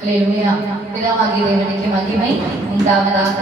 அல்லேலூயா. பிதாவாகிய தேவனுக்கு மகிமை உண்டாவதாக.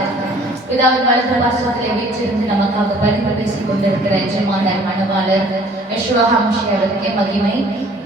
பிதாவின் வலது பாசத்திலே வீற்றிருந்து நமக்காக பரிந்து பேசிக் கொண்டிருக்கிற எஜமானர் மணவாளர் யெஷுவா ஹமஷியாவிற்கு மகிமை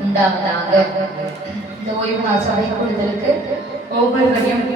உண்டாவதாக. இந்த ஓய்வு நாள் சபை கூடுதலுக்கு ஒவ்வொருவரையும்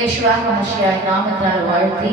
யெஷுவா ஹமஷியாவின் நாமத்தால் வாழ்த்தி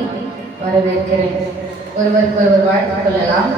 வரவேற்கிறேன். ஒருவருக்கு ஒருவர் வாழ்த்துக் கொள்ளலாம்.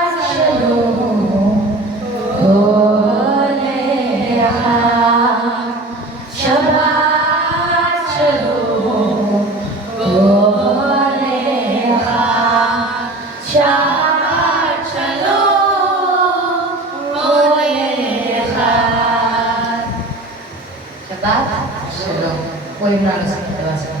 ஓய்வு நாள் சங்கீத வாசகம்.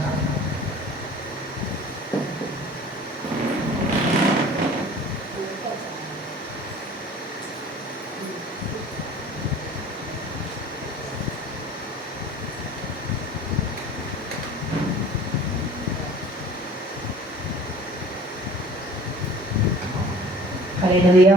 ஹல்லேலூயா.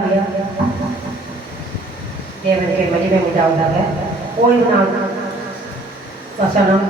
தேவனுக்கு மகிமை உண்டாவதாக. ஓய்வு நாள் வசனம்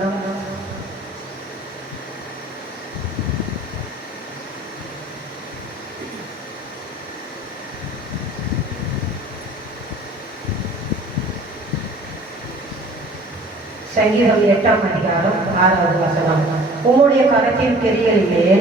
சங்கீதம் 8ஆம் அதிகாரம் 6வது வசனம். உம்முடைய கரத்தின் கிரியையிலே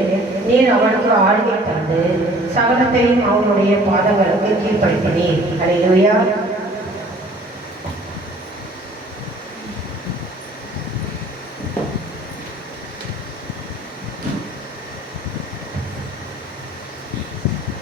நீர் அவனுக்கு ஆளுகை தந்து சகலத்தையும் அவனுடைய பாதங்களுக்கு கீழ்ப்படுத்தினீர். ஹல்லேலூயா.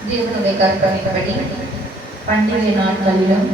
தேவனுடைய கற்பனைப்படி பண்டிகை நாட்களிலும்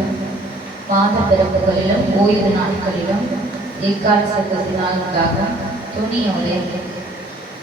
மாத பிறப்புகளிலும் ஓய்வு நாட்களிலும் எக்கால சத்தத்தினாலுக்காக துணியோடு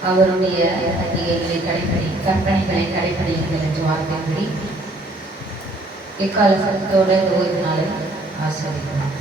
அவருடைய பண்டிகைகளை கற்பனைகளை கடைப்பிடிங்கள் என்ற வார்த்தைப்படி எக்கால சத்தத்தோடு ஓய்வு நாளை ஆசிரியக்கலாம்.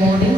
மூடி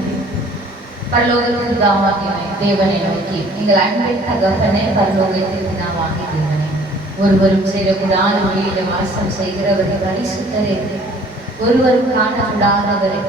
பரலோகத்தின் பிதாவாகிய தேவனை நோக்கி, எங்கள் அன்பின் தகப்பனே, பரலோகத்தின் பிதாவாகிய தேவனே, ஒருவரும் சேரக்கூடாத ஒளியில வாசம் செய்கிறவரை பரிசுத்தரே, ஒருவரும் காணக்கூடாதவரை,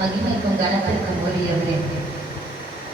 மகிமைக்கும் கனத்திற்கும் உரியவரே,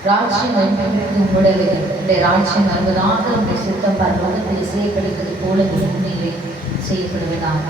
ராஜ்யம் என்பதற்கு உடையவரே, இந்த ராஜ்யம் வருவதாக உடைய சுத்தம் பரலோகத்தில் செய்யப்படுவது போல உண்மையிலே செய்யப்படுவதாக.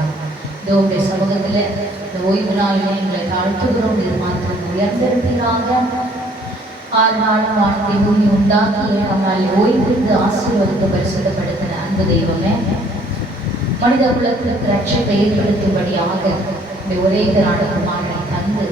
உடைய சமூகத்தில் இந்த ஓய்வு நாளிலே எங்களை தாழ்த்துகிறோம். இது மாத்திரம் உயர்ந்திருப்பீராக. 6 நாளும் வானத்தை பூமி உண்டாக்கி நம்மால் ஓய்விருந்து ஆசீர்வதித்து பரிசுத்தப்படுத்தின அன்பு தெய்வமே, மனித குலத்திற்கு ரட்சிப்பை ஏற்படுத்தும்படியாக இந்த ஒரே குமாரனை தந்து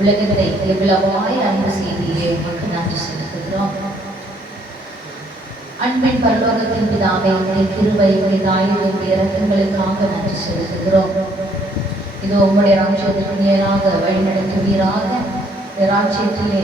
உலகத்தை எவ்வளவாய் அன்பு செய்தியே உமக்கு நன்றி செலுத்துகிறோம். அன்பின் பரலோகத்தின் பிதாவே, கிருபை தாயுடைய இரக்கங்களுக்காக நன்றி செலுத்துகிறோம். இது உம்முடைய ராஜ்யத்துக்கு நேராக வழிநடத்துவீராக. ராஜ்யத்திலே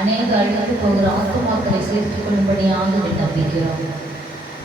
அநேக அழித்து போகிற ஆத்துமாக்களை சேர்த்துக் கொள்ளும்படியாக விண்ணப்பிக்கிறோம்.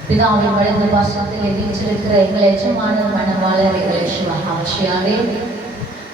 பிதாவின் வலது பாசத்திலே வீற்றிருக்கிற எங்கள் எஜமானர் மணவாளர் யெஷுவா ஹமஷியாவே,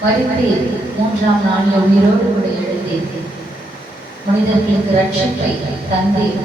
மரித்தீர், 3ஆம் நாளில் உயிரோடு கூட எழுந்தீர், மனிதர்களுக்கு ரட்சிப்பை தந்தீர்.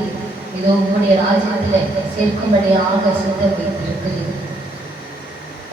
இதோ உம்முடைய ராஜ்யத்திலே சேர்க்கும்படியாக சித்தம் வைத்திருக்கிறீர்.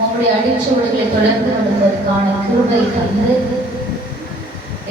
உங்களுடைய அடிச்சுவடுகளை தொடர்ந்து வருவதற்கான கிருபை தந்து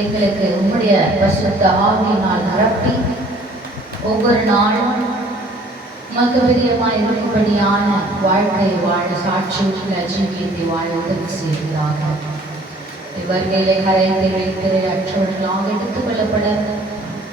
எங்களுக்கு உம்முடைய பரிசுத்த ஆவியினால் நிரப்பி ஒவ்வொரு நாளும் உமக்கு பிரியமாய் இருக்கும்படியான வாழ்க்கையை வாழ, சாட்சியுள்ள ஜீவியத்தை வாழ உதவி செய்கிறார்கள். வருகையிலே கரையத்தை வைத்து அற்றவர்களாக எடுத்துக் கொள்ளப்பட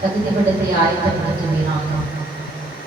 தகுதிப்படுத்தி ஆயத்தப்படுத்துவீராக.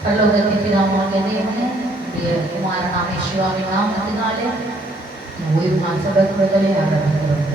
பரலோகத்தின் பிதாவாகிய தேவனே, உம்முடைய குமாரனாகிய இயேசுவின் நாமத்தினாலே ஓய்வு நாள் சபைகளை ஆரம்பிக்கிறோம்.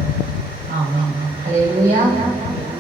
ஆமென். ஹல்லேலூயா,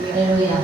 ஹல்லேலூயா.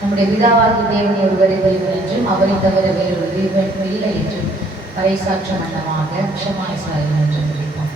நம்முடைய பிதாவாகிய தேவனை ஒருவரை தெய்வம் என்றும் அவரை தவிர வேறொரு தெய்வம் இல்லை என்றும் பறைசாற்ற மன்னமாக ஷமா இஸ்ராயேல் என்று தெரிவிப்போம்.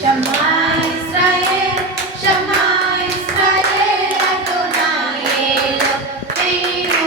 Shema Israel, Shema Israel, Adonai Eloheinu.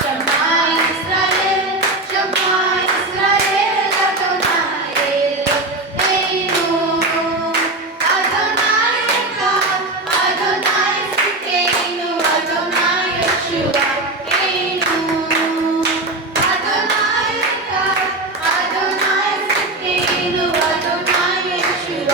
Shema Israel, Shema Israel, Adonai Eloheinu. Adonai Echad, Adonai Tzidkeinu, Adonai Yeshuakeinu. Adonai Echad, Adonai Tzidkeinu, Adonai Yeshuakeinu.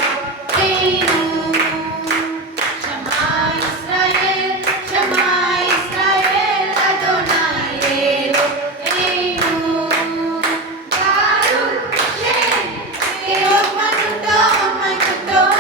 Shema Israel, Shema Israel, Adonai Eloheinu. Baruch Shem Eloheinu Adonai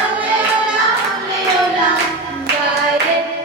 Leolam Leolam.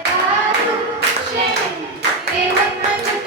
Baruch Shem Eloheinu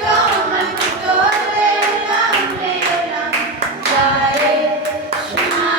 Adonai Leolam Leolam. Shema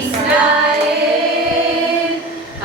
Israel,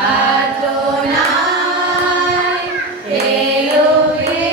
Adonai Eloheinu,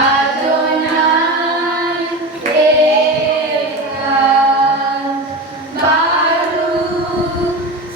Adonai Echad. Baruch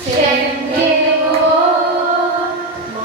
Shem Kevod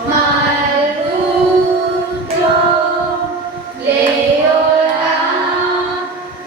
Malkuto Leolam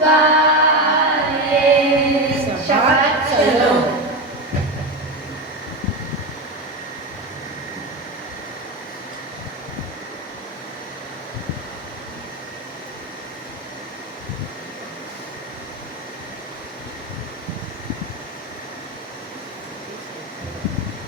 Vaed. Shabbat Shalom.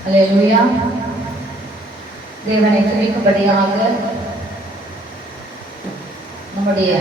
ஹல்லேலூயா. தேவனை துதிக்கும்படியாக நம்முடைய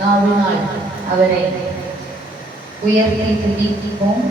நாவினால் அவரை உயர்த்தி துதிப்போம்.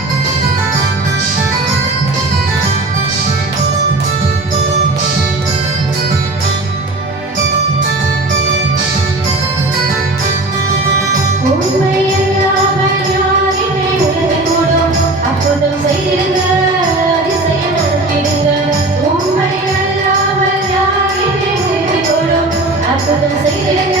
கேளுங்க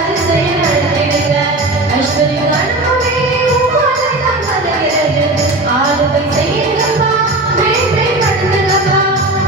அதிசயம் நடத்திடுங்க ஐஸ்வர்யம் அனுப்பவே உம்மாலே தான் வருகிறது ஆளுகை செய்யுங்கப்பா மேன்மைப்படுத்துங்கப்பா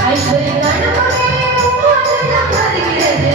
ஐஸ்வர்யம் அனுப்பவே உம்மாலே தான் வருகிறது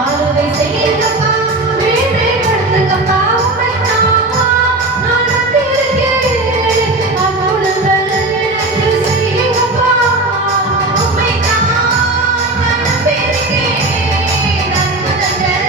ஆளுகை செய்யுங்கப்பா மேன்மைப்படுத்துங்கப்பா உம்மை நான் நம்பியிருக்கிறேன் அற்புதங்கள் எனக்கு செய்யுங்கப்பா உம்மை நான் நம்பியிருக்கிறேன் அற்புதங்கள்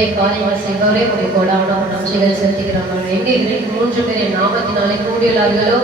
ஆண்டவரே காரியங்கள் செய்பவரே உங்க கொடான நன்றிகள் செலுத்துகிறோம். எங்கே 2-3 பேர் என் நாமத்தினாலே கூடியுள்ளார்களோ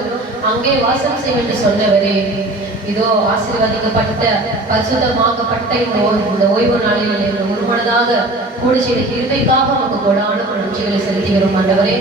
அங்கே வாசம் செய்யும் என்று சொன்னவரே, இதோ ஆசீர்வதிக்கப்பட்ட பரிசுத்தமாக்கப்பட்ட இந்த ஓய்வு நாளில் எங்கள் ஒருமனதாக கூடி செய்த கிருபைக்காக உமக்கு கொடான நன்றிகளை செலுத்துகிறோம். ஆண்டவரே,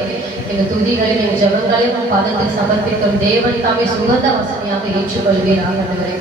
எங்கள் துதிகளையும் எங்கள் ஜெபங்களையும் உம் பாதத்தில் சமர்ப்பிக்கும். தேவன் தாமே சுகந்த வாசனையாக ஏற்றுக்கொள்வீராக. ஆண்டவரே,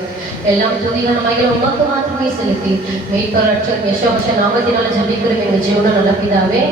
எல்லாம் துதிகள் மகிழ உமக்கு மாத்திரமே செலுத்தி மீட்பர் ரட்சகர் யேசுவின் நாமத்தினால ஜெபிக்கிறோம் எங்கள் ஜீவன நல்ல பிதாவே.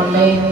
ஆமென்.